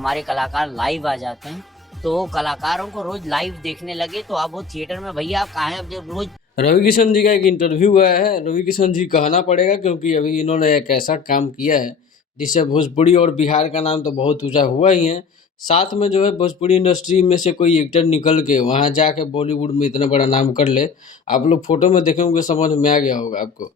हमारे कलाकार लाइव आ जाते हैं, तो कलाकारों को रोज लाइव देखने लगे तो आप वो थिएटर में, भैया आप कहाँ हैं, अब जब रोज रवि किशन जी का एक इंटरव्यू आया है। रवि किशन जी कहना पड़ेगा क्योंकि अभी इन्होंने एक ऐसा काम किया है जिससे भोजपुरी और बिहार का नाम तो बहुत ऊंचा हुआ ही है। साथ में जो है भोजपुरी इंडस्ट्री में से कोई एक्टर निकल के वहां जाके बॉलीवुड में इतना बड़ा नाम कर ले। आप लोग फोटो में देखे होंगे, समझ में आ गया होगा आपको।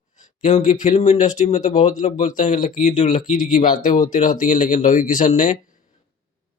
क्योंकि फिल्म इंडस्ट्री में तो बहुत लोग बोलते हैं कि लकीर लकीर की बातें होती रहती हैं, लेकिन रवि किशन ने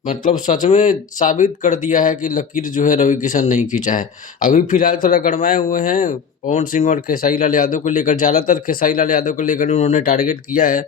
मतलब सच में साबित कर दिया है कि लकीर जो है रवि किशन नहीं खींचा है। अभी फिलहाल थोड़ा गरमाए हुए हैं पवन सिंह और खेसारी लाल यादव को लेकर। ज़्यादातर खेसारी लाल यादव को लेकर उन्होंने टारगेट किया है।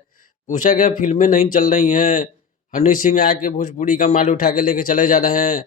पूछा गया फिल्में नहीं चल रही हैं, हनी सिंह आके भोजपुरी का माल उठा के लेके चले जा रहे हैं।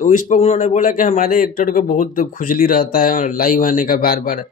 तो इस पर उन्होंने बोला कि हमारे एक्टर को बहुत खुजली रहता है लाइव आने का बार बार।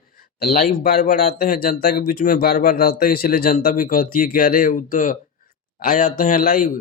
लाइव बार बार आते हैं, जनता के बीच में बार बार रहते हैं, इसलिए जनता भी कहती है कि अरे वो तो आ जाते हैं लाइव,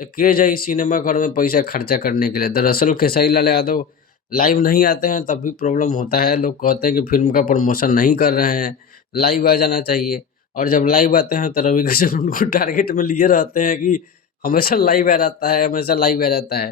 तो के जाई सिनेमा घर में पैसा खर्चा करने के लिए। दरअसल खेसारी लाल यादव लाइव नहीं आते हैं तब भी प्रॉब्लम होता है। लोग कहते हैं कि फिल्म का प्रमोशन नहीं कर रहे हैं, लाइव आ जाना चाहिए। और जब लाइव आते हैं तो रवि किशन उनको टारगेट में लिए रहते हैं कि हमेशा लाइव आ रहता है, हमेशा लाइव आ रहता है।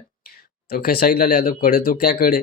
तो खेसारी लाल यादव करे तो क्या करे,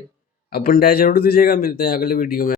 अपन राय जरूर दीजिएगा। मिलते हैं अगले वीडियो में।